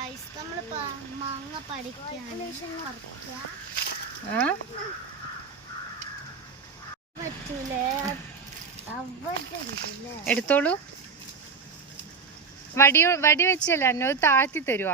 Guys നമ്മൾ മാങ്ങ പഠിക്കുകയാണ്. പറ്റൂലേ? എടുത്തോളൂ. വടി വെച്ചല്ല എന്നോട് താത്തി തരുമോ?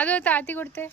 അത് താത്തി കൊടുത്തേ.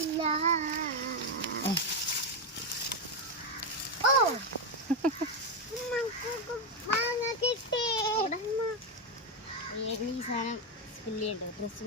ഇല്ല. ഓ മാങ്ങ കിട്ടി. ഈ സാധനം സ്പെല്ല് ചെയ്യണ്ടോ? ഡ്രസ്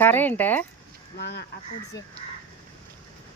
കറിയുണ്ട് മാങ്ങ കുടിച്ച്.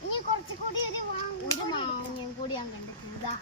ഇനി കുറച്ച് കൂടി ഒരു മാങ്ങ കൂടി ഞാൻ കണ്ടിട്ടുണ്ട്.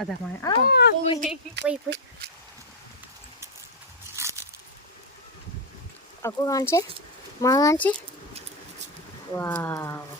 അതാ പോയി അക്കു കാണിച്ചേ, മാങ്ങ കാണിച്ചേ. വാവ്,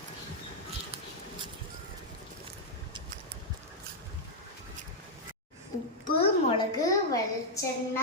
ഉപ്പ്, മുളക്, വെളിച്ചെണ്ണ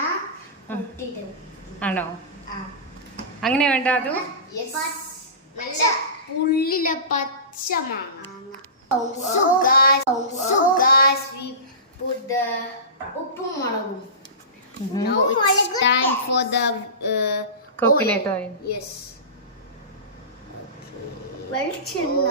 ആണോ? അങ്ങനെ വേണ്ട? അത് നല്ല പുള്ളിലെ പച്ച മാങ്ങ. ഉപ്പും മുളകും. Now it's time for the coconut oil. Yes. വെളിച്ചെണ്ണ.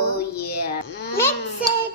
Oh yeah. Mix it.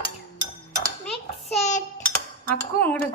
അക്കു അങ്ങോട്ട്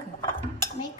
Mix.